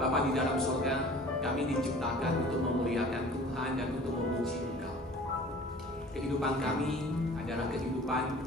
Bapa di dalam surga, kami diciptakan untuk memuliakan Tuhan dan untuk memuji Engkau. Kehidupan kami adalah kehidupan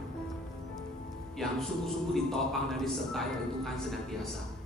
yang sungguh-sungguh ditopang dan disertai oleh Tuhan senantiasa.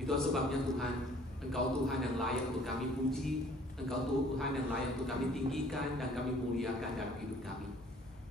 Itulah sebabnya Tuhan, Engkau Tuhan yang layak untuk kami puji, Engkau Tuhan yang layak untuk kami tinggikan dan kami muliakan dalam hidup kami.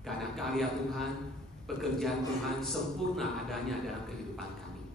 Karena karya Tuhan, pekerjaan Tuhan sempurna adanya dalam kehidupan kami.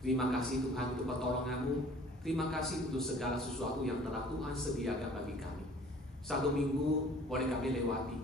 Terima kasih Tuhan untuk pertolongan-Mu. Terima kasih untuk segala sesuatu yang telah Tuhan sediakan bagi kami. Satu minggu boleh kami lewati,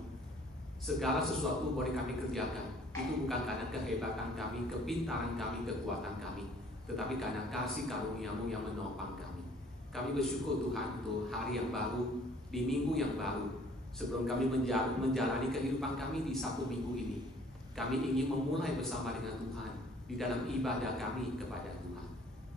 segala sesuatu boleh kami kerjakan. Itu bukan karena kehebatan kami, kepintaran kami, kekuatan kami, tetapi karena kasih karunia-Mu yang menopang kami. Kami bersyukur Tuhan untuk hari yang baru, di minggu yang baru. Sebelum kami menjalani kehidupan kami di satu minggu ini, kami ingin memulai bersama dengan Tuhan di dalam ibadah kami kepada Tuhan.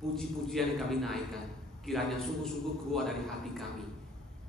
Puji-pujian yang kami naikkan kiranya sungguh-sungguh keluar dari hati kami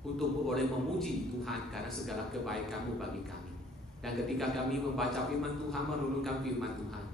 untuk boleh memuji Tuhan karena segala kebaikan-Mu bagi kami. Dan ketika kami membaca firman Tuhan, merenungkan firman Tuhan,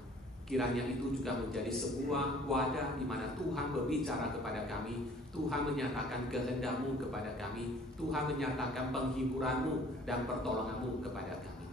kiranya itu juga menjadi sebuah wadah di mana Tuhan berbicara kepada kami, Tuhan menyatakan kehendak-Mu kepada kami, Tuhan menyatakan penghiburan-Mu dan pertolongan-Mu kepada kami.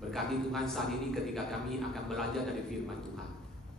Berkati Tuhan saat ini ketika kami akan belajar dari firman Tuhan.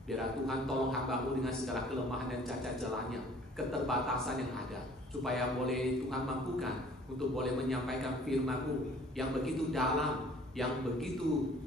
Biar Tuhan tolong hamba-Mu dengan segala kelemahan dan cacat celahnya, keterbatasan yang ada, supaya boleh Tuhan mampukan untuk boleh menyampaikan firman-Mu yang begitu dalam, yang begitu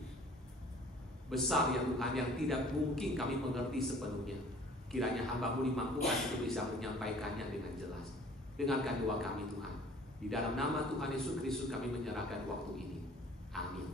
besar ya Tuhan, yang tidak mungkin kami mengerti sepenuhnya. Kiranya hamba-Mu dimampukan untuk bisa menyampaikannya dengan jelas. Dengarkan doa kami Tuhan. Di dalam nama Tuhan Yesus Kristus kami menyerahkan waktu ini. Amin.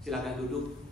Silakan duduk.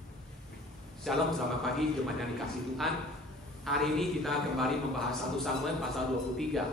Shalom, selamat pagi jemaat yang dikasihi Tuhan. Hari ini kita kembali membahas 1 Samuel pasal 23.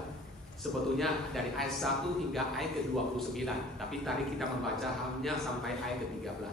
Sebetulnya dari ayat 1 hingga ayat ke-29, tapi tadi kita membaca hanya sampai ayat ke-13.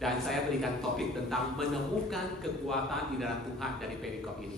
Dan saya berikan topik tentang menemukan kekuatan di dalam Tuhan dari perikop ini.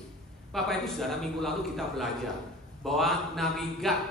Bapak Ibu Saudara, minggu lalu kita belajar bahwa Nabi Gad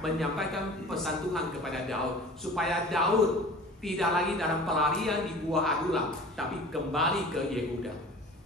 menyampaikan pesan Tuhan kepada Daud supaya Daud tidak lagi dalam pelarian di Gua Adulam, tapi kembali ke Yehuda.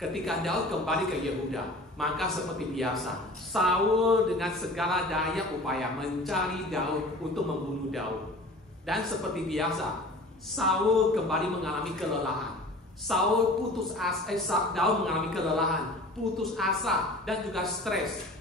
Ketika Daud kembali ke Yehuda, maka seperti biasa, Saul dengan segala daya upaya mencari Daud untuk membunuh Daud. Dan seperti biasa, Saul kembali mengalami kelelahan. Daud mengalami kelelahan, putus asa, dan juga stres.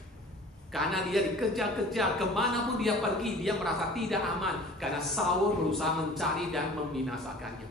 Karena dia dikejar-kejar, kemanapun dia pergi, dia merasa tidak aman. Karena Saul berusaha mencari dan membinasakannya.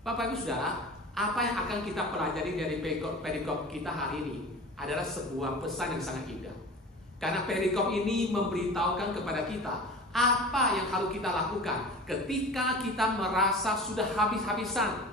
Bapak Ibu Saudara, apa yang akan kita pelajari dari perikop kita hari ini adalah sebuah pesan yang sangat indah. Karena perikop ini memberitahukan kepada kita apa yang harus kita lakukan ketika kita merasa sudah habis-habisan.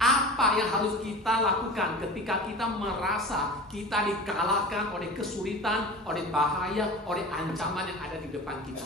Apa yang harus kita lakukan ketika kita merasa kita dikalahkan oleh kesulitan, oleh bahaya, oleh ancaman yang ada di depan kita.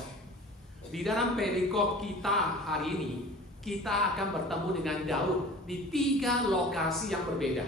Di dalam perikop kita hari ini, kita akan bertemu dengan Daud di 3 lokasi yang berbeda.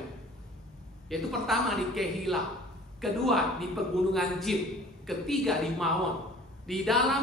Yaitu pertama di Kehila, kedua di Pegunungan Zif, ketiga di Maon. Di 3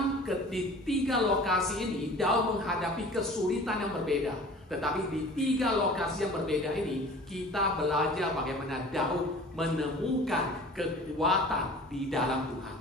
lokasi ini, Daud menghadapi kesulitan yang berbeda. Tetapi di 3 lokasi yang berbeda ini, kita belajar bagaimana Daud menemukan kekuatan di dalam Tuhan.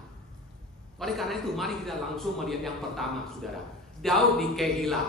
Oleh karena itu, mari kita langsung melihat yang pertama, saudara. Daud di Kehila.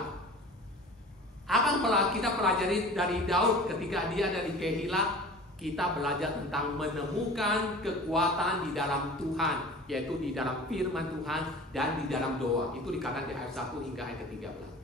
Apa yang kita pelajari dari Daud ketika dia ada di Kehila? Kita belajar tentang menemukan kekuatan di dalam Tuhan, yaitu di dalam firman Tuhan dan di dalam doa. Itu dikatakan di ayat 1 hingga ayat ke-13.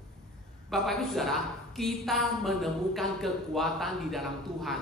Bapak Ibu Saudara, kita menemukan kekuatan di dalam Tuhan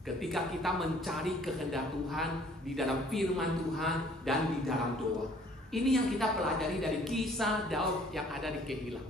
ketika kita mencari kehendak Tuhan di dalam firman Tuhan dan di dalam doa. Ini yang kita pelajari dari kisah Daud yang ada di Kehila.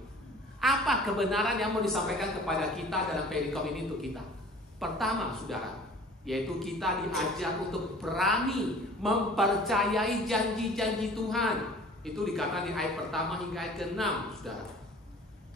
Apa kebenaran yang mau disampaikan kepada kita dalam perikop ini untuk kita? Pertama, saudara, yaitu kita diajar untuk berani mempercayai janji-janji Tuhan. Itu dikatakan di ayat pertama hingga ayat ke-6, saudara.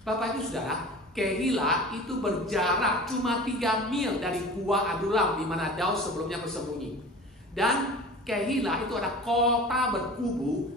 Bapak Ibu Saudara, Kehila itu berjarak cuma 3 mil dari Gua Adulam di mana Daud sebelumnya bersembunyi. Dan Kehila itu adalah kota berkubu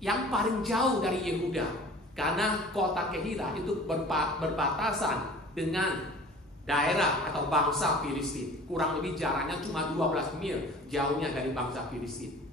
yang paling jauh dari Yehuda. Karena kota Kehila itu berbatasan dengan daerah atau bangsa Filistin. Kurang lebih jaraknya cuma 12 mil jauhnya dari bangsa Filistin.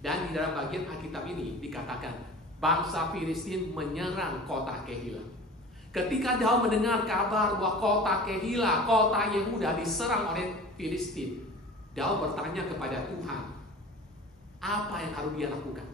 Dan di dalam bagian Alkitab ini dikatakan bangsa Filistin menyerang kota Kehila. Ketika Daud mendengar kabar bahwa kota Kehila, kota Yehuda diserang oleh Filistin, Daud bertanya kepada Tuhan, apa yang harus dia lakukan?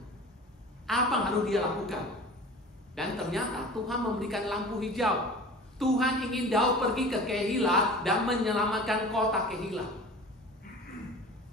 Apa yang harus dia lakukan? Dan ternyata Tuhan memberikan lampu hijau. Tuhan ingin Daud pergi ke Kehila dan menyelamatkan kota Kehila.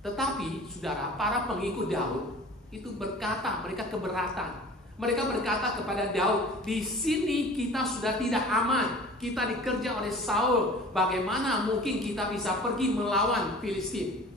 Tetapi saudara, para pengikut Daud itu berkata, mereka keberatan. Mereka berkata kepada Daud, di sini kita sudah tidak aman. Kita dikerja oleh Saul. Bagaimana mungkin kita bisa pergi melawan Filistin?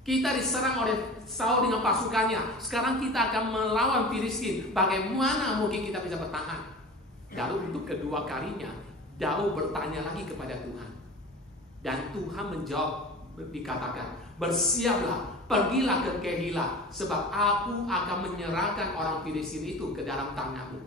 Kita diserang oleh Saul dengan pasukannya. Sekarang kita akan melawan Filistin. Bagaimana mungkin kita bisa bertahan? Lalu untuk kedua kalinya Daud bertanya lagi kepada Tuhan. Dan Tuhan menjawab, dikatakan, bersiaplah, pergilah ke Kehila, sebab aku akan menyerahkan orang Filistin itu ke dalam tanganmu.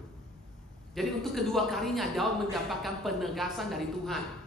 Jadi untuk kedua kalinya Daud mendapatkan penegasan dari Tuhan.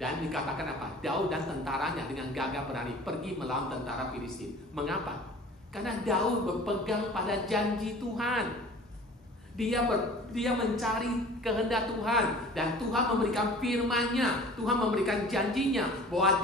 Dan dikatakan apa? Daud dan tentaranya dengan gagah berani pergi melawan tentara Filistin. Mengapa? Karena Daud berpegang pada janji Tuhan. Dia mencari kehendak Tuhan, dan Tuhan memberikan firman-Nya, Tuhan memberikan janjinya bahwa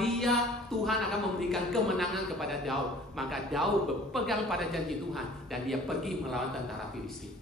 Tuhan akan memberikan kemenangan kepada Daud. Maka Daud berpegang pada janji Tuhan dan dia pergi melawan tentara Filistin.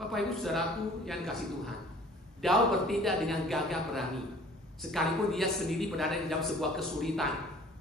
Bapak Ibu Saudaraku yang kasih Tuhan, Daud bertindak dengan gagah berani. Sekalipun dia sendiri berada di dalam sebuah kesulitan,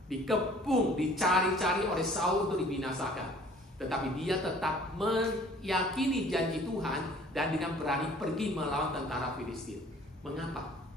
dikepung, dicari-cari oleh Saul untuk dibinasakan. Tetapi dia tetap meyakini janji Tuhan dan dengan berani pergi melawan tentara Filistin. Mengapa?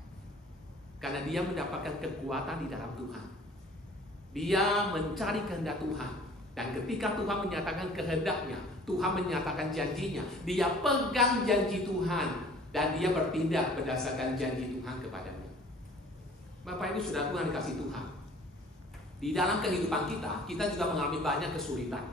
Karena dia mendapatkan kekuatan di dalam Tuhan. Dia mencari kehendak Tuhan. Dan ketika Tuhan menyatakan kehendaknya, Tuhan menyatakan janjinya, dia pegang janji Tuhan dan dia bertindak berdasarkan janji Tuhan kepadanya. Bapak Ibu Saudara Tuhan dikasih Tuhan, di dalam kehidupan kita juga mengalami banyak kesulitan.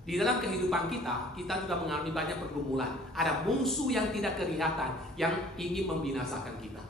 Di dalam kehidupan kita juga mengalami banyak pergumulan. Ada musuh yang tidak kelihatan yang ingin membinasakan kita.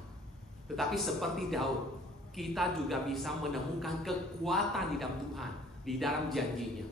Tetapi seperti Daud, kita juga bisa menemukan kekuatan di dalam Tuhan, di dalam janjinya.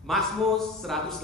Mazmur 118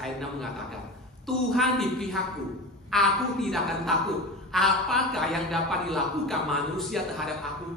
ayat 6 mengatakan, Tuhan di pihakku, aku tidak akan takut. Apakah yang dapat dilakukan manusia terhadap aku?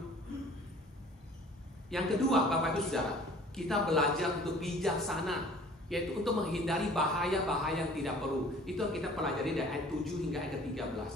Yang kedua, Bapak Ibu Saudara, kita belajar untuk bijaksana, yaitu untuk menghindari bahaya-bahaya yang tidak perlu. Itu yang kita pelajari dari ayat 7 hingga ayat ke-13.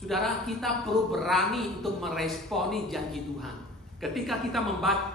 Saudara, kita perlu berani untuk meresponi janji Tuhan. Ketika kita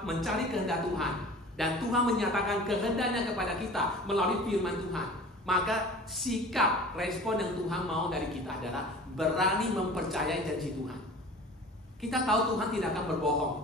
mencari kehendak Tuhan, dan Tuhan menyatakan kehendaknya kepada kita melalui firman Tuhan, maka sikap respon yang Tuhan mau dari kita adalah berani mempercayai janji Tuhan. Kita tahu Tuhan tidak akan berbohong.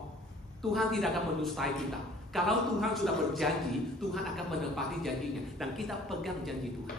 Tuhan tidak akan mendustai kita. Kalau Tuhan sudah berjanji, Tuhan akan menepati janjinya. Dan kita pegang janji Tuhan.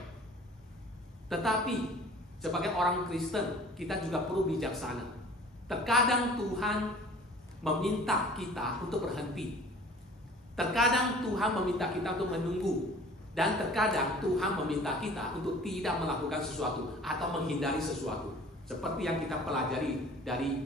Tetapi, sebagai orang Kristen, kita juga perlu bijaksana. Terkadang Tuhan meminta kita untuk berhenti. Terkadang Tuhan meminta kita untuk menunggu. Dan terkadang Tuhan meminta kita untuk tidak melakukan sesuatu atau menghindari sesuatu. Seperti yang kita pelajari dari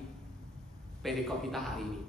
perikop kita hari ini,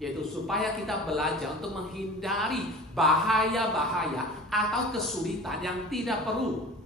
yaitu supaya kita belajar untuk menghindari bahaya-bahaya atau kesulitan yang tidak perlu.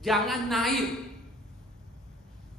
Jangan naif.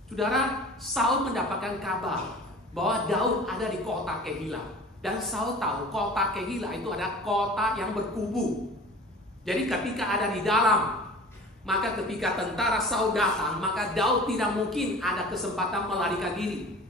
Saudara, Saul mendapatkan kabar bahwa Daud ada di kota Kehila. Dan Saul tahu kota Kehila itu adalah kota yang berkubu. Jadi ketika ada di dalam, maka ketika tentara Saul datang, maka Daud tidak mungkin ada kesempatan melarikan diri.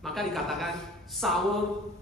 Maka dikatakan Saul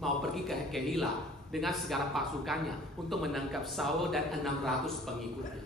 mau pergi ke Kehila dengan segala pasukannya untuk menangkap Saul dan 600 pengikutnya.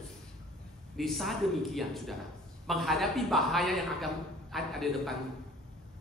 Di saat demikian, saudara, menghadapi bahaya yang akan ada di depan,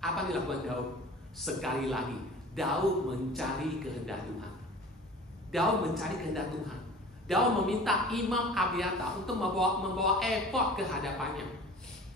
apa yang dilakukan Daud? Sekali lagi, Daud mencari kehendak Tuhan. Daud mencari kehendak Tuhan. Daud meminta Imam Abiatar untuk membawa efod ke hadapannya.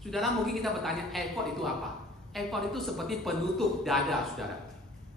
Saudara, mungkin kita bertanya, efod itu apa? Efod itu seperti penutup dada, saudara,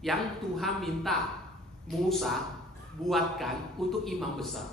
yang Tuhan minta Musa buatkan untuk imam besar.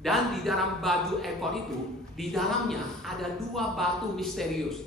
Dan di dalam baju efod itu, di dalamnya ada 2 batu misterius.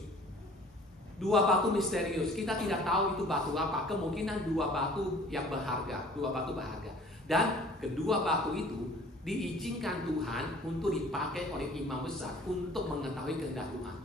2 batu misterius. Kita tidak tahu itu batu apa. Kemungkinan 2 batu yang berharga, 2 batu berharga. Dan kedua batu itu diizinkan Tuhan untuk dipakai oleh imam besar untuk mengetahui kehendak Tuhan.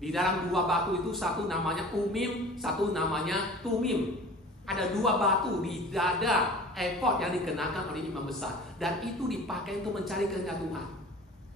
Di dalam dua batu itu, satu namanya Umim, satu namanya Tumim. Ada dua batu di dada efod yang dikenakan oleh imam besar, dan itu dipakai untuk mencari kehendak Tuhan.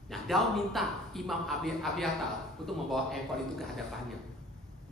Nah, Daud minta Imam Abiatar untuk membawa efod itu ke hadapannya,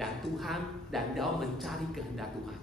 dan Tuhan dan Daud mencari kehendak Tuhan.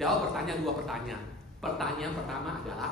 Daud bertanya dua pertanyaan. Pertanyaan pertama adalah,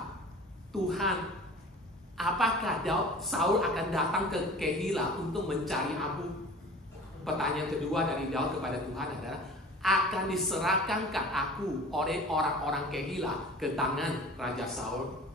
Tuhan, apakah Saul akan datang ke Kehila untuk mencari Abu? Pertanyaan kedua dari Daud kepada Tuhan adalah, akan diserahkankah aku oleh orang-orang Kehila ke tangan Raja Saul?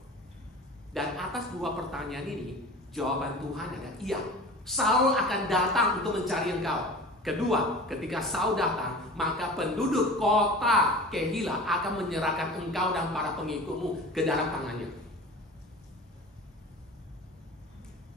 Dan atas dua pertanyaan ini, jawaban Tuhan adalah iya, Saul akan datang untuk mencari engkau. Kedua, ketika Saul datang, maka penduduk kota Kehila akan menyerahkan engkau dan para pengikutmu ke dalam tangannya.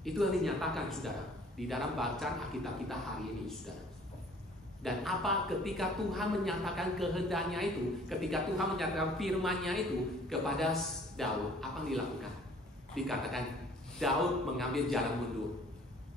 Itu yang dinyatakan, saudara, di dalam bacaan Alkitab kita hari ini, saudara. Dan apa ketika Tuhan menyatakan kehendaknya itu, ketika Tuhan menyatakan firman-Nya itu kepada Daud, apa yang dilakukan? Dikatakan Daud mengambil jalan mundur.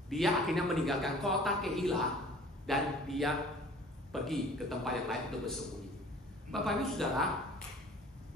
Dia akhirnya meninggalkan kota Kehila dan dia pergi ke tempat yang lain untuk bersembunyi. Bapak Ibu Saudara,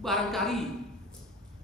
barangkali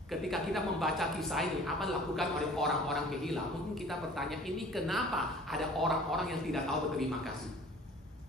ketika kita membaca kisah ini, apa dilakukan oleh orang-orang Kehila, mungkin kita bertanya, ini kenapa ada orang-orang yang tidak tahu berterima kasih?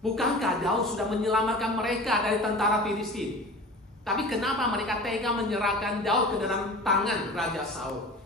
Bukankah Daud sudah menyelamatkan mereka dari tentara Filistin? Tapi kenapa mereka tega menyerahkan Daud ke dalam tangan Raja Saul?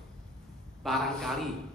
Barangkali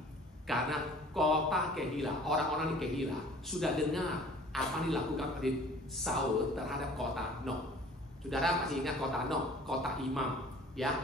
karena kota Kehila, orang-orang di Kehila sudah dengar apa yang dilakukan oleh Saul terhadap kota Nob. Saudara masih ingat kota Nob, kota imam, ya?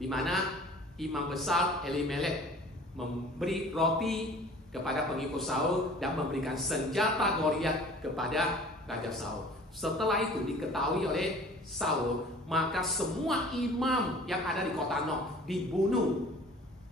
Di mana imam besar Elimelek memberi roti kepada pengikut Saul dan memberikan senjata Goliat kepada Raja Saul. Setelah itu diketahui oleh Saul, maka semua imam yang ada di kota Nob dibunuh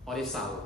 oleh Saul.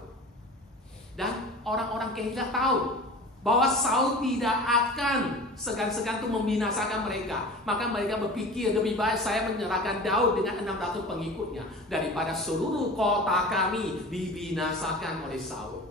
Dan orang-orang Kehila tahu bahwa Saul tidak akan segan-segan untuk membinasakan mereka. Maka mereka berpikir, lebih baik saya menyerahkan Daud dengan 600 pengikutnya daripada seluruh kota kami dibinasakan oleh Saul.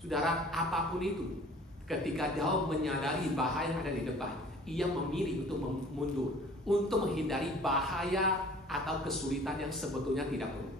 Saudara, apapun itu, ketika Daud menyadari bahaya yang ada di depan, ia memilih untuk mundur, untuk menghindari bahaya atau kesulitan yang sebetulnya tidak perlu.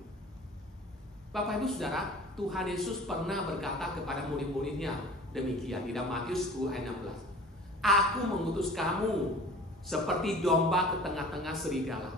Bapak Ibu Saudara, Tuhan Yesus pernah berkata kepada murid-muridnya demikian di dalam Matius 10 ayat 16. Aku mengutus kamu seperti domba ke tengah-tengah serigala.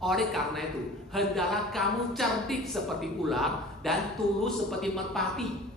Oleh karena itu, hendaklah kamu cerdik seperti ular dan tulus seperti merpati.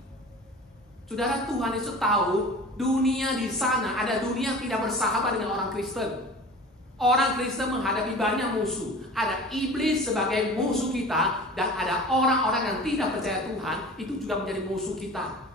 Saudara, Tuhan Yesus tahu dunia di sana, ada dunia yang tidak bersahabat dengan orang Kristen. Orang Kristen menghadapi banyak musuh. Ada iblis sebagai musuh kita, dan ada orang-orang yang tidak percaya Tuhan, itu juga menjadi musuh kita.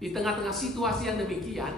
Di tengah-tengah situasi yang demikian,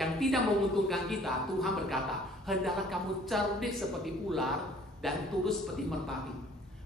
yang tidak menguntungkan kita, Tuhan berkata, hendaklah kamu cerdik seperti ular dan tulus seperti merpati.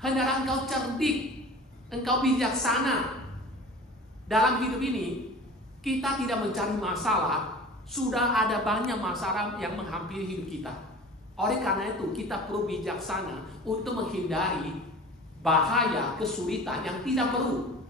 Hendaklah engkau cerdik, engkau bijaksana. Dalam hidup ini, kita tidak mencari masalah, sudah ada banyak masalah yang menghampiri hidup kita. Oleh karena itu, kita perlu bijaksana untuk menghindari bahaya, kesulitan yang tidak perlu.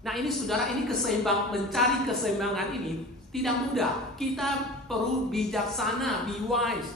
Nah ini saudara, ini mencari keseimbangan ini tidak mudah. Kita perlu bijaksana, be wise.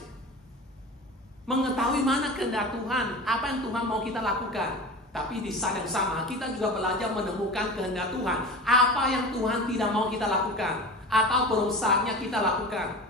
Mengetahui mana kehendak Tuhan, apa yang Tuhan mau kita lakukan. Tapi di saat yang sama, kita juga belajar menemukan kehendak Tuhan. Apa yang Tuhan tidak mau kita lakukan, atau belum saatnya kita lakukan.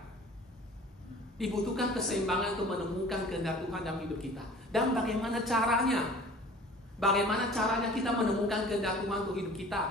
Dibutuhkan keseimbangan untuk menemukan kehendak Tuhan dalam hidup kita. Dan bagaimana caranya? Bagaimana caranya kita menemukan kehendak Tuhan untuk hidup kita?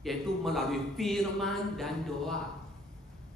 Yaitu melalui firman dan doa.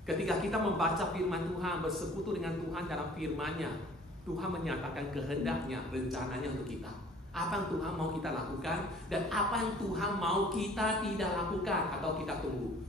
Ketika kita membaca firman Tuhan, bersekutu dengan Tuhan dalam firman-Nya, Tuhan menyatakan kehendaknya, rencananya untuk kita. Apa yang Tuhan mau kita lakukan, dan apa yang Tuhan mau kita tidak lakukan atau kita tunggu.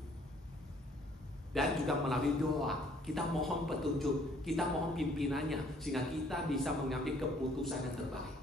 Dan juga melalui doa, kita mohon petunjuk, kita mohon pimpinannya, sehingga kita bisa mengambil keputusan yang terbaik.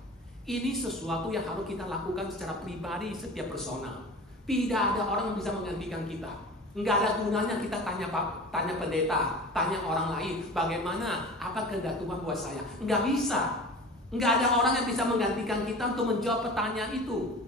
Ini sesuatu yang harus kita lakukan secara pribadi, setiap personal. Tidak ada orang yang bisa menggantikan kita. Nggak ada gunanya kita tanya pendeta, tanya orang lain, bagaimana, apa kehendak Tuhan buat saya. Nggak bisa. Nggak ada orang yang bisa menggantikan kita untuk menjawab pertanyaan itu.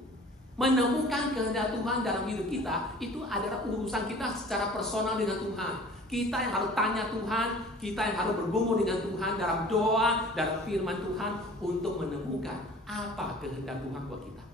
Menemukan kehendak Tuhan dalam hidup kita itu adalah urusan kita secara personal dengan Tuhan. Kita yang harus tanya Tuhan, kita yang harus bergumul dengan Tuhan dalam doa, dalam firman Tuhan untuk menemukan apa kehendak Tuhan buat kita.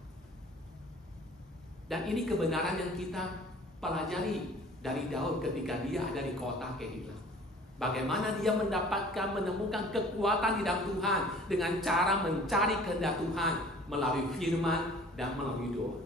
Dan ini kebenaran yang kita pelajari dari Daud ketika dia ada di kota Kehilah. Bagaimana dia menemukan kekuatan di dalam Tuhan dengan cara mencari kehendak Tuhan melalui firman dan melalui doa.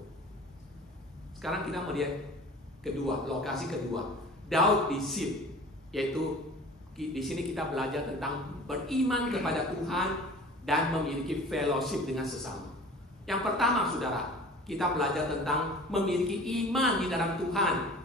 Sekarang kita melihat lokasi kedua, Daud di Sif, yaitu di sini kita belajar tentang beriman kepada Tuhan dan memiliki fellowship dengan sesama. Yang pertama, saudara, kita belajar tentang memiliki iman di dalam Tuhan.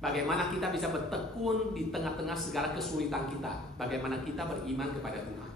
Bagaimana kita bisa bertekun di tengah-tengah segala kesulitan kita. Bagaimana kita beriman kepada Tuhan.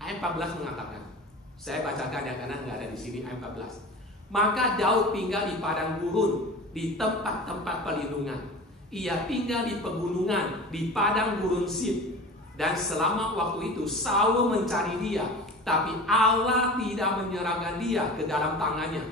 Ayat 14 mengatakan, saya bacakan ya karena nggak ada di sini ayat 14. Maka Daud tinggal di padang gurun, di tempat-tempat perlindungan. Ia tinggal di pegunungan, di padang gurun Sif. Dan selama waktu itu Saul mencari dia, tapi Allah tidak menyerahkan dia ke dalam tangannya.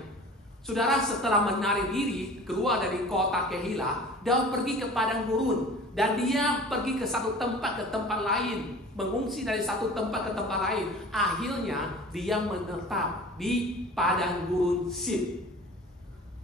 Saudara, setelah menarik diri keluar dari kota Kehilah, Daud pergi ke padang gurun. Dan dia pergi ke satu tempat ke tempat lain, mengungsi dari satu tempat ke tempat lain. Akhirnya dia menetap di padang gurun Sif.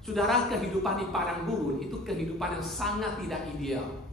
Saudara, kehidupan di padang gurun itu kehidupan yang sangat tidak ideal,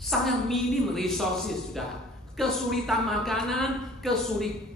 sangat minim resources, saudara. Kesulitan makanan,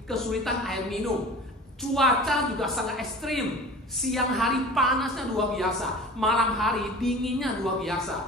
kesulitan air minum, cuaca juga sangat ekstrim. Siang hari panasnya luar biasa, malam hari dinginnya luar biasa.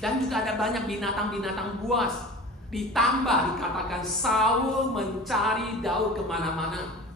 Dan juga ada banyak binatang-binatang buas. Ditambah dikatakan Saul mencari Daud kemana-mana.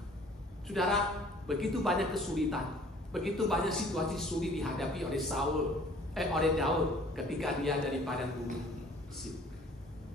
Saudara, begitu banyak kesulitan, begitu banyak situasi sulit dihadapi oleh oleh Daud ketika dia ada di padang gurun.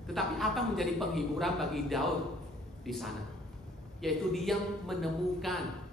Tetapi apa menjadi penghiburan bagi Daud di sana? Yaitu dia menemukan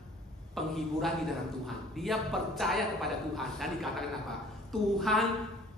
penghiburan di dalam Tuhan. Dia percaya kepada Tuhan. Dan dikatakan apa? Tuhan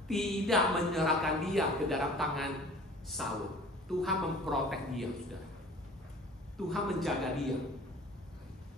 tidak menyerahkan dia ke dalam tangan Saul. Tuhan memprotek dia, saudara. Tuhan menjaga dia.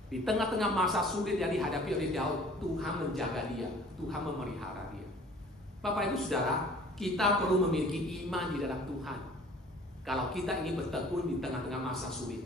Di tengah-tengah masa sulit yang dihadapi oleh Daud, Tuhan menjaga dia. Tuhan memelihara dia. Bapak Ibu Saudara, kita perlu memiliki iman di dalam Tuhan. Kalau kita ingin bertekun di tengah-tengah masa sulit.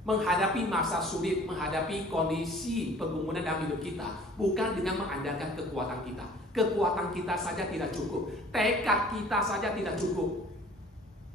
Menghadapi masa sulit, menghadapi kondisi pergumulan dalam hidup kita, bukan dengan mengandalkan kekuatan kita. Kekuatan kita saja tidak cukup, tekad kita saja tidak cukup.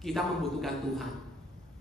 Kita membutuhkan Tuhan,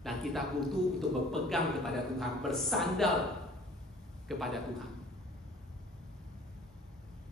dan kita butuh untuk berpegang kepada Tuhan, bersandar kepada Tuhan.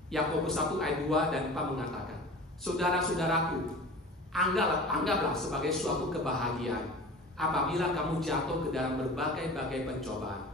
Yakobus 1 ayat 2 dan 4 mengatakan, saudara-saudaraku, anggaplah sebagai suatu kebahagiaan apabila kamu jatuh ke dalam berbagai-bagai pencobaan.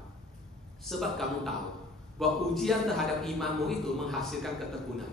Sebab kamu tahu bahwa ujian terhadap imanmu itu menghasilkan ketekunan.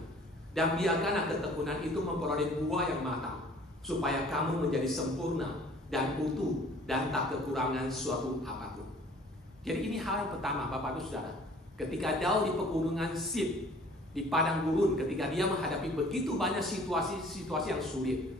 Dan biarkanlah ketekunan itu memperoleh buah yang matang, supaya kamu menjadi sempurna dan utuh dan tak kekurangan suatu apapun. Jadi ini hal yang pertama, Bapak Ibu Saudara. Ketika Daud di pegunungan Sif, di padang gurun, ketika dia menghadapi begitu banyak situasi yang sulit.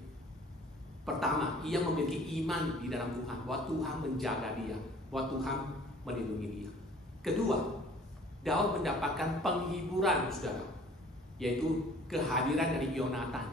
Pertama, ia memiliki iman di dalam Tuhan, bahwa Tuhan menjaga dia, bahwa Tuhan melindungi dia. Kedua, Daud mendapatkan penghiburan, saudara, yaitu kehadiran dari Yonatan,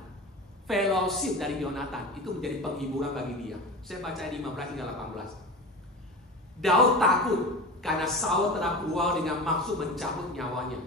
fellowship dari Yonatan, itu menjadi penghiburan bagi dia. Saya baca 15 hingga 18. Daud takut karena Saul telah keluar dengan maksud mencabut nyawanya.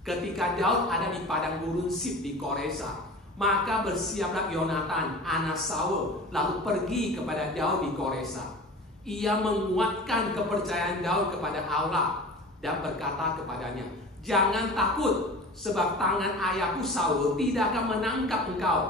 Ketika Daud ada di padang gurun Sif di Koresa, maka bersiaplah Yonatan, anak Saul, lalu pergi kepada Daud di Koresa. Ia menguatkan kepercayaan Daud kepada Allah dan berkata kepadanya, jangan takut, sebab tangan ayahku Saul tidak akan menangkap engkau.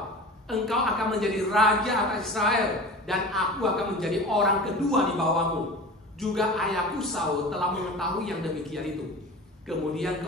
Engkau akan menjadi raja atas Israel, dan aku akan menjadi orang kedua di bawahmu. Juga ayahku Saul telah mengetahui yang demikian itu. Kemudian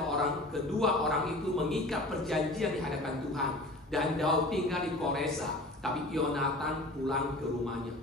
kedua orang itu mengikat perjanjian di hadapan Tuhan, dan Daud tinggal di Koresa, tapi Yonatan pulang ke rumahnya.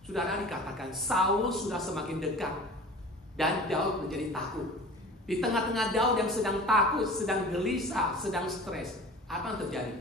Saudara, dikatakan Saul sudah semakin dekat, dan Daud menjadi takut. Di tengah-tengah Daud yang sedang takut, sedang gelisah, sedang stres, apa yang terjadi?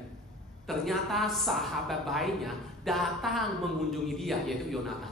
Ternyata sahabat baiknya datang mengunjungi dia, yaitu Yonatan.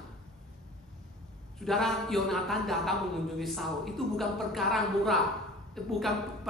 Saudara, Yonatan datang mengunjungi Saul. Itu bukan perkara murah, bukan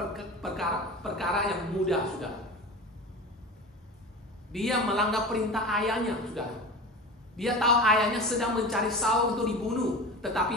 perkara yang mudah, saudara. Dia melanggar perintah ayahnya, saudara. Dia tahu ayahnya sedang mencari Saul untuk dibunuh, tetapi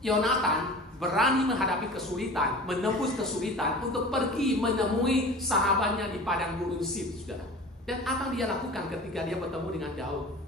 Yonatan berani menghadapi kesulitan, menembus kesulitan untuk pergi menemui sahabatnya di padang gurun Sif, saudara. Dan apa yang dia lakukan ketika dia bertemu dengan Daud?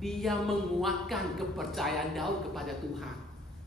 Dia menguatkan kepercayaan Daud kepada Tuhan.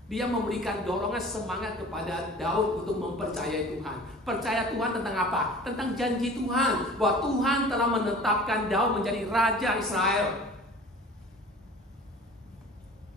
Dia memberikan dorongan semangat kepada Daud untuk mempercayai Tuhan. Percaya Tuhan tentang apa? Tentang janji Tuhan bahwa Tuhan telah menetapkan Daud menjadi raja Israel.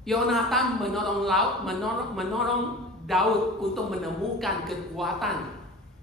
Yonatan menolong Daud untuk menemukan kekuatan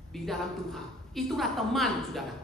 di dalam Tuhan. Itulah teman, saudara.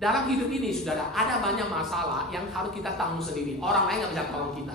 Dalam hidup ini, saudara, ada banyak masalah yang harus kita tanggung sendiri. Orang lain nggak bisa tolong kita.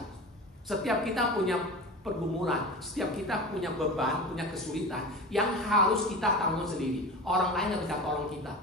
Setiap kita punya pergumulan, setiap kita punya beban, punya kesulitan yang harus kita tanggung sendiri. Orang lain nggak bisa tolong kita.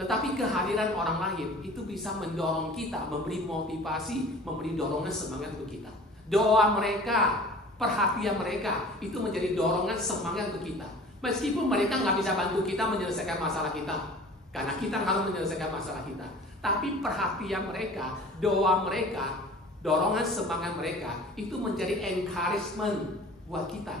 Tetapi kehadiran orang lain itu bisa mendorong kita, memberi motivasi, memberi dorongan semangat untuk kita. Doa mereka, perhatian mereka, itu menjadi dorongan semangat untuk kita. Meskipun mereka nggak bisa bantu kita menyelesaikan masalah kita, karena kita harus menyelesaikan masalah kita. Tapi perhatian mereka, doa mereka, dorongan semangat mereka, itu menjadi encouragement buat kita.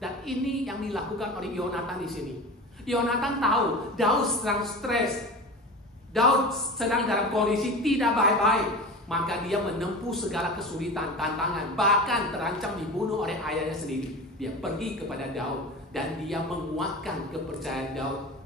Dan ini yang dilakukan oleh Yonatan di sini. Yonatan tahu Daud sedang stres, Daud sedang dalam kondisi tidak baik-baik, maka dia menempuh segala kesulitan, tantangan, bahkan terancam dibunuh oleh ayahnya sendiri. Dia pergi kepada Daud dan dia menguatkan kepercayaan Daud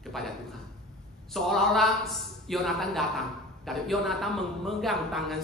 kepada Tuhan. Seolah-olah Yonatan datang, dan Yonatan memegang tangan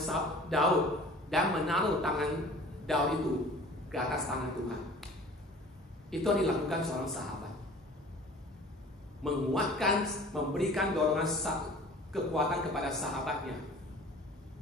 Daud dan menaruh tangan Daud itu ke atas tangan Tuhan. Itu yang dilakukan seorang sahabat. Menguatkan, memberikan dorongan kekuatan kepada sahabatnya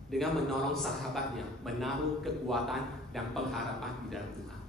dengan menolong sahabatnya menaruh kekuatan dan pengharapan di dalam Tuhan.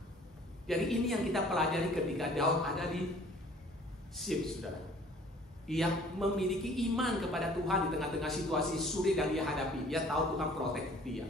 Jadi ini yang kita pelajari ketika Daud ada di Sif, saudara. Dia memiliki iman kepada Tuhan di tengah-tengah situasi sulit yang dia hadapi. Dia tahu Tuhan protek dia.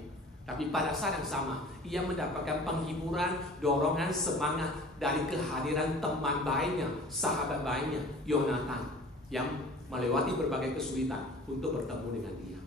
Tapi pada saat yang sama, ia mendapatkan penghiburan, dorongan, semangat dari kehadiran teman baiknya, sahabat baiknya, Yonatan, yang melewati berbagai kesulitan untuk bertemu dengan dia.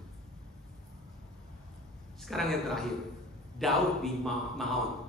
Sekarang yang terakhir, Daud di Maon.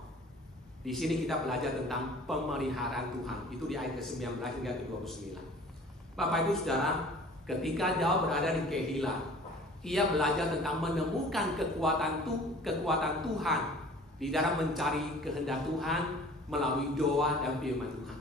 Di sini kita belajar tentang pemeliharaan Tuhan. Itu di ayat ke-19 hingga ke-29. Bapak Ibu Saudara, ketika Daud berada di Kehila, ia belajar tentang menemukan kekuatan Tuhan di dalam mencari kehendak Tuhan melalui doa dan firman Tuhan.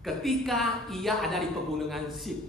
Ketika ia ada di pegunungan Sif,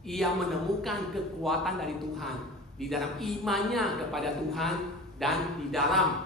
ia menemukan kekuatan dari Tuhan di dalam imannya kepada Tuhan dan di dalam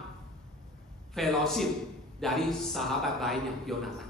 fellowship dari sahabat lainnya, Yonatan.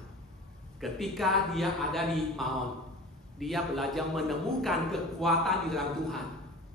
Ketika dia ada di Maon, dia belajar menemukan kekuatan di dalam Tuhan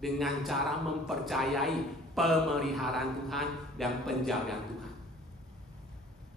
dengan cara mempercayai pemeliharaan Tuhan dan penjagaan Tuhan.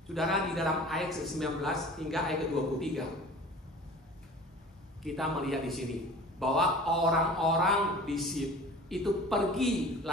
Saudara, di dalam ayat 19 hingga ayat ke-23, kita melihat di sini bahwa orang-orang di Sif itu pergi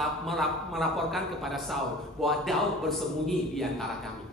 melaporkan kepada Saul bahwa Daud bersembunyi di antara kami.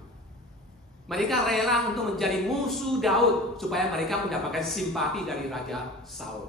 Mereka rela untuk menjadi musuh Daud supaya mereka mendapatkan simpati dari Raja Saul.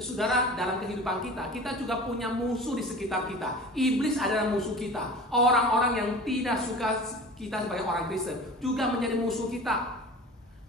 Saudara, dalam kehidupan kita juga punya musuh di sekitar kita. Iblis adalah musuh kita. Orang-orang yang tidak suka kita sebagai orang Kristen juga menjadi musuh kita.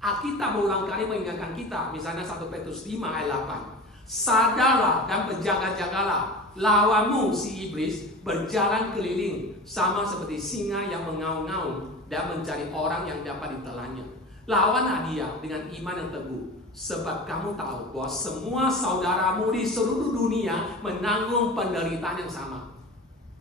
Alkitab berulang kali mengingatkan kita, misalnya 1 Petrus 5 ayat 8. Sadarlah dan berjaga-jagalah, lawanmu si iblis berjalan keliling sama seperti singa yang mengaum-ngaum dan mencari orang yang dapat ditelannya. Lawanlah dia dengan iman yang teguh, sebab kamu tahu bahwa semua saudaramu di seluruh dunia menanggung penderitaan yang sama.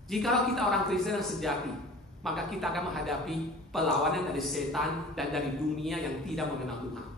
Jikalau kita orang Kristen yang sejati, maka kita akan menghadapi perlawanan dari setan dan dari dunia yang tidak mengenal Tuhan.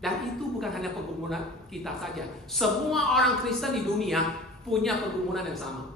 Dan itu bukan hanya pergumulan kita saja. Semua orang Kristen di dunia punya pergumulan yang sama.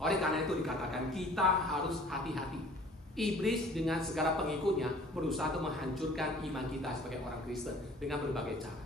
Oleh karena itu dikatakan kita harus hati-hati. Iblis dengan segala pengikutnya berusaha untuk menghancurkan iman kita sebagai orang Kristen dengan berbagai cara.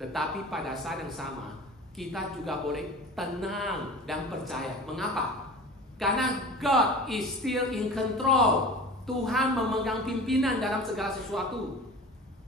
Tetapi pada saat yang sama, kita juga boleh tenang dan percaya. Mengapa? Karena God is still in control. Tuhan memegang pimpinan dalam segala sesuatu.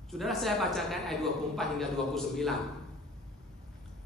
Saudara, saya bacakan ayat 24 hingga 29.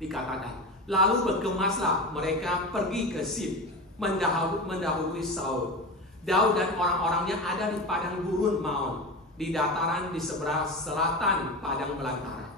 Dikatakan, lalu bergemaslah mereka pergi ke Sif, mendahului Saul. Daud dan orang-orangnya ada di padang gurun Maon, di dataran di sebelah selatan padang belantara.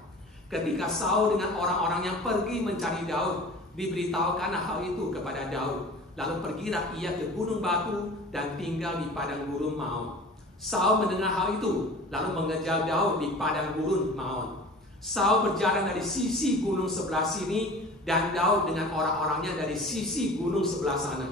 Ketika Saul dengan orang-orangnya pergi mencari Daud, diberitahukan hal itu kepada Daud. Lalu pergilah ia ke gunung batu dan tinggal di padang gurun Maon. Saul mendengar hal itu, lalu mengejar Daud di padang gurun Maon. Saul berjalan dari sisi gunung sebelah sini, dan Daud dengan orang-orangnya dari sisi gunung sebelah sana.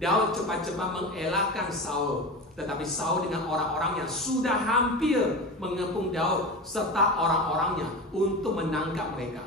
Daud cepat-cepat mengelakkan Saul, tetapi Saul dengan orang-orangnya sudah hampir mengepung Daud serta orang-orangnya untuk menangkap mereka.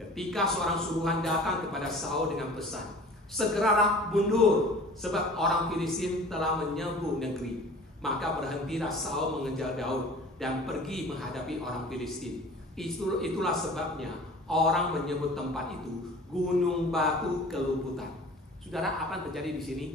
Ketika seorang suruhan datang kepada Saul dengan pesan, segeralah mundur, sebab orang Filistin telah menyerbu negeri. Maka berhentilah Saul mengejar Daud dan pergi menghadapi orang Filistin. Itulah sebabnya orang menyebut tempat itu Gunung Batu Keluputan. Saudara, apa yang terjadi di sini?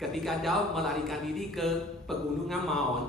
Ketika Daud melarikan diri ke pegunungan Maon,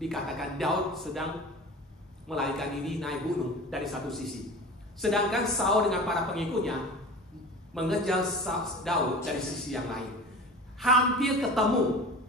dikatakan Daud sedang melarikan diri naik gunung dari satu sisi. Sedangkan Saul dengan para pengikutnya mengejar Daud dari sisi yang lain. Hampir ketemu,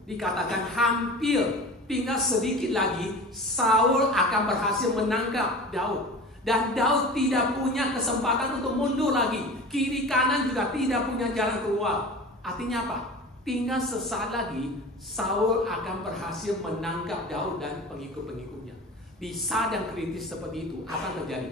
dikatakan hampir, tinggal sedikit lagi Saul akan berhasil menangkap Daud. Dan Daud tidak punya kesempatan untuk mundur lagi. Kiri kanan juga tidak punya jalan keluar. Artinya apa? Tinggal sesaat lagi Saul akan berhasil menangkap Daud dan pengikut-pengikutnya. Di saat yang kritis seperti itu, apa yang terjadi?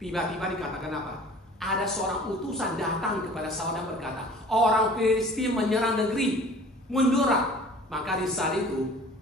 Tiba-tiba dikatakan apa? Ada seorang utusan datang kepada Saul dan berkata, orang Filistin menyerang negeri, mundurlah. Maka di saat itu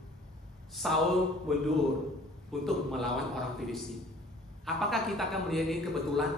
Saul mundur untuk melawan orang Filistin. Apakah kita akan melihat ini kebetulan?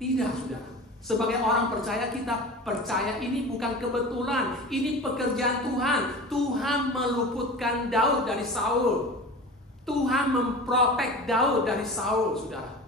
Tidak, saudara. Sebagai orang percaya, kita percaya ini bukan kebetulan. Ini pekerjaan Tuhan. Tuhan meluputkan Daud dari Saul. Tuhan memprotek Daud dari Saul, saudara.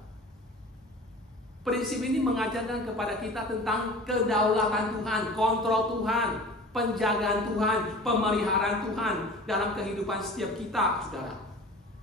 Prinsip ini mengajarkan kepada kita tentang kedaulatan Tuhan, kontrol Tuhan, penjagaan Tuhan, pemeliharaan Tuhan dalam kehidupan setiap kita, saudara.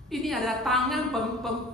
Ini adalah tangan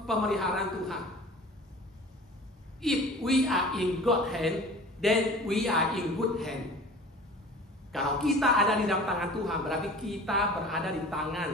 pemeliharaan Tuhan. If we are in God's hand, then we are in good hand. Kalau kita ada di dalam tangan Tuhan, berarti kita berada di tangan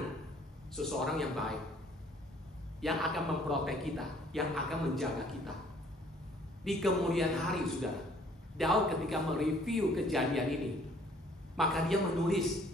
seseorang yang baik, yang akan memprotek kita, yang akan menjaga kita. Di kemudian hari, saudara, Daud ketika mereview kejadian ini, maka dia menulis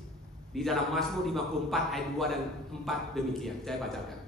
di dalam Mazmur 54 ayat 2 dan 4 demikian. Saya bacakan.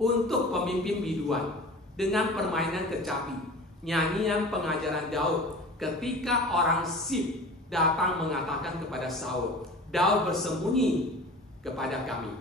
Untuk pemimpin biduan dengan permainan kecapi, nyanyian pengajaran Daud ketika orang Sif datang mengatakan kepada Saul, Daud bersembunyi kepada kami.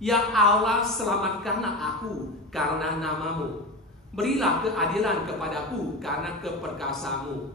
Ya Allah, selamatkanlah aku karena namamu. Berilah keadilan kepadaku karena keperkasaanmu.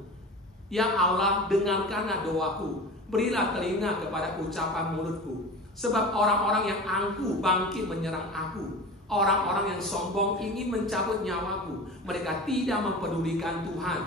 Ya Allah, dengarkanlah doaku. Berilah telinga kepada ucapan mulutku. Sebab orang-orang yang angkuh bangkit menyerang aku. Orang-orang yang sombong ingin mencabut nyawaku. Mereka tidak mempedulikan Tuhan.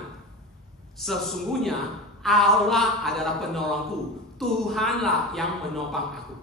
Sesungguhnya Allah adalah penolongku. Tuhanlah yang menopang aku.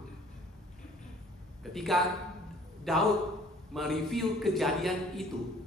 Ketika Daud mereview kejadian itu,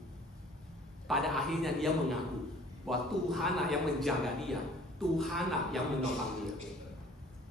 pada akhirnya dia mengaku bahwa Tuhanlah yang menjaga dia, Tuhanlah yang menopang dia.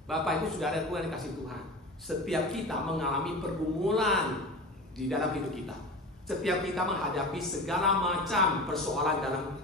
Bapak Ibu Saudara yang dikasihi Tuhan, setiap kita mengalami pergumulan di dalam hidup kita. Setiap kita menghadapi segala macam persoalan dalam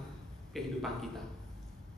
kehidupan kita.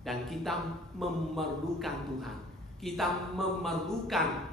Dan kita memerlukan Tuhan. Kita memerlukan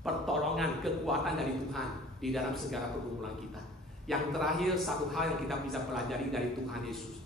pertolongan, kekuatan dari Tuhan di dalam segala pergumulan kita. Yang terakhir, satu hal yang kita bisa pelajari dari Tuhan Yesus.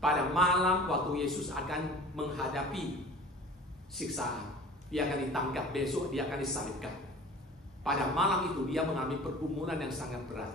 Pada malam waktu Yesus akan menghadapi siksaan, dia akan ditangkap, besok dia akan disalibkan. Pada malam itu dia mengalami pergumulan yang sangat berat.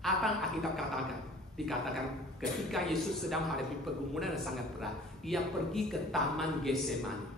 Apa yang Alkitab katakan? Dikatakan ketika Yesus sedang menghadapi pergumulan yang sangat berat, dia pergi ke Taman Getsemani.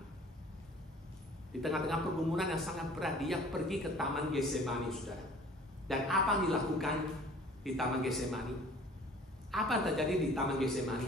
Di tengah-tengah pergumulan yang sangat berat, dia pergi ke Taman Getsemani, saudara. Dan apa yang dilakukan di Taman Getsemani? Apa yang terjadi di Taman Getsemani?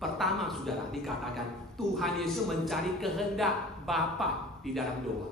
Pertama, saudara, dikatakan Tuhan Yesus mencari kehendak Bapa di dalam doa.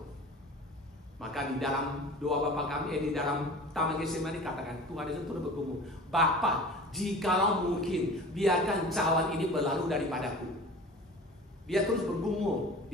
Maka di dalam doa Bapa kami, di dalam Taman Getsemani katakan, Tuhan Yesus terus bergumul, Bapa, jikalau mungkin, biarkan cawan ini berlalu daripadaku. Dia terus bergumul,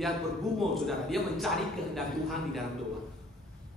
saudara. Dia mencari kehendak Tuhan di dalam doa.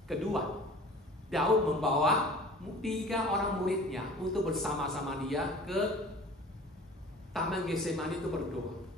Kedua, Daud membawa 3 orang muridnya untuk bersama-sama dia ke Taman Getsemani itu berdoa.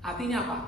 Artinya apa?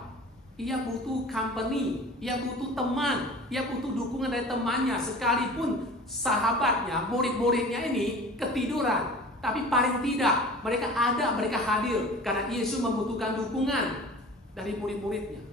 Ia butuh company, ia butuh teman, ia butuh dukungan dari temannya. Sekalipun sahabatnya, murid-muridnya ini ketiduran, tapi paling tidak mereka ada, mereka hadir karena Yesus membutuhkan dukungan dari murid-muridnya.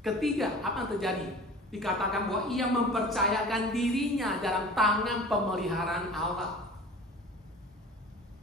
Ketiga, apa yang terjadi? Dikatakan bahwa ia mempercayakan dirinya dalam tangan pemeliharaan Allah.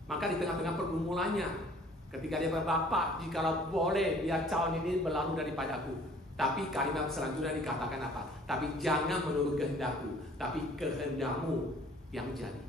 Maka di tengah-tengah pergumulannya, ketika dia berkata, jikalau boleh biar cawan ini berlalu daripadaku. Tapi kalimat selanjutnya dikatakan apa? Tapi jangan menurut kehendakku, tapi kehendakmu yang jadi.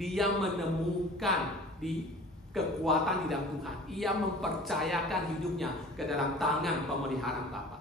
Dia menemukan di kekuatan di dalam Tuhan. Ia mempercayakan hidupnya ke dalam tangan pemeliharaan Bapa.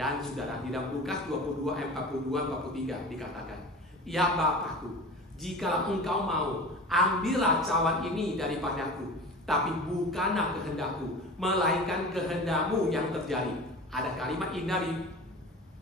Dan saudara, di dalam Lukas 22 ayat 42-43 dikatakan, ya Bapakku, jikalau engkau mau, ambillah cawan ini daripadaku. Tapi bukanlah kehendakku, melainkan kehendakmu yang terjadi. Ada kalimat indah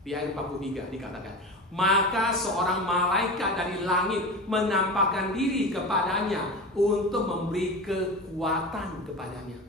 di ayat 43 dikatakan, maka seorang malaikat dari langit menampakkan diri kepadanya untuk memberi kekuatan kepadanya.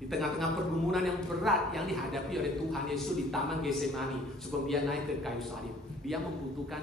Di tengah-tengah pergumulan yang berat yang dihadapi oleh Tuhan Yesus di Taman Getsemani sebelum dia naik ke kayu salib, dia membutuhkan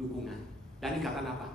dukungan. Dan dikatakan apa?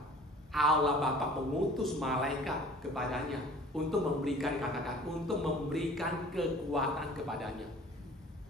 Allah Bapa mengutus malaikat kepadanya untuk memberikan, untuk memberikan kekuatan kepadanya.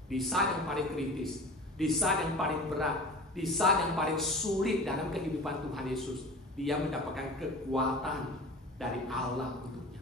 Di saat yang paling kritis, di saat yang paling berat, di saat yang paling sulit dalam kehidupan Tuhan Yesus, dia mendapatkan kekuatan dari Allah untuknya.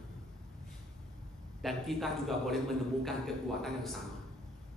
Dan kita juga boleh menemukan kekuatan yang sama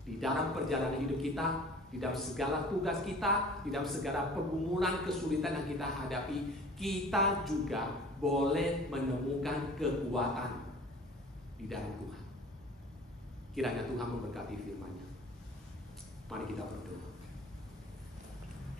di dalam perjalanan hidup kita, di dalam segala tugas kita, di dalam segala pergumulan kesulitan yang kita hadapi. Kita juga boleh menemukan kekuatan di dalam Tuhan. Kiranya Tuhan memberkati firman-Nya. Mari kita berdoa.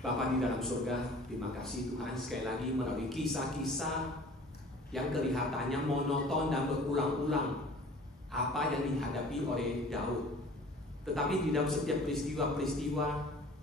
Bapa di dalam surga, terima kasih Tuhan sekali lagi melalui kisah-kisah yang kelihatannya monoton dan berulang-ulang apa yang dihadapi oleh Daud. Tetapi di dalam setiap peristiwa-peristiwa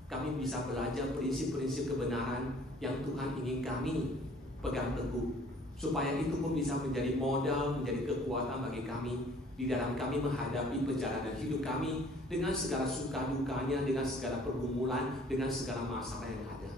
kami bisa belajar prinsip-prinsip kebenaran yang Tuhan ingin kami pegang teguh, supaya itu pun bisa menjadi modal, menjadi kekuatan bagi kami di dalam kami menghadapi perjalanan hidup kami dengan segala suka dukanya, dengan segala pergumulan, dengan segala masalah yang ada.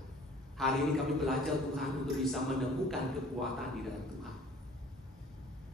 Hari ini kami belajar Tuhan untuk bisa menemukan kekuatan di dalam Tuhan.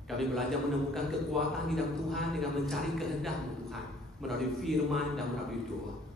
Kami belajar menemukan kekuatan di dalam Tuhan dengan mencari kehendak-Mu Tuhan melalui firman dan melalui doa.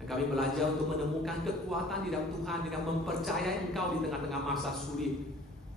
Dan kami belajar untuk menemukan kekuatan di dalam Tuhan dengan mempercayai Engkau di tengah-tengah masa sulit.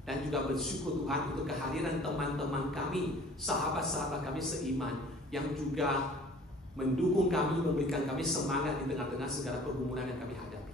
Dan juga bersyukur Tuhan untuk kehadiran teman-teman kami, sahabat-sahabat kami seiman, yang juga mendukung kami, memberikan kami semangat di tengah-tengah segala pergumulan yang kami hadapi.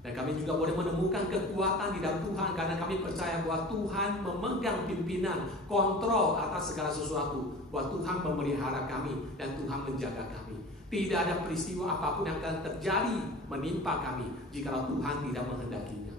Dan kami juga boleh menemukan kekuatan di dalam Tuhan karena kami percaya bahwa Tuhan memegang pimpinan, kontrol atas segala sesuatu, bahwa Tuhan memelihara kami dan Tuhan menjaga kami. Tidak ada peristiwa apapun yang akan terjadi menimpa kami jikalau Tuhan tidak menghendakinya.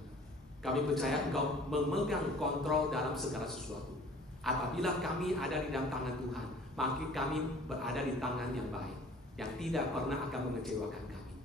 Kami percaya Engkau memegang kontrol dalam segala sesuatu. Apabila kami ada di dalam tangan Tuhan, maka kami berada di tangan yang baik, yang tidak pernah akan mengecewakan kami.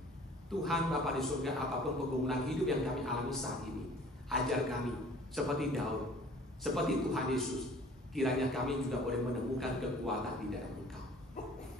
Tuhan Bapa di surga, apapun pergumulan hidup yang kami alami saat ini, ajar kami seperti Daud, seperti Tuhan Yesus. Kiranya kami juga boleh menemukan kekuatan di dalam Engkau.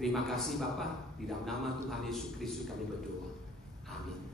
Terima kasih Bapa, di dalam nama Tuhan Yesus Kristus kami berdoa. Amin.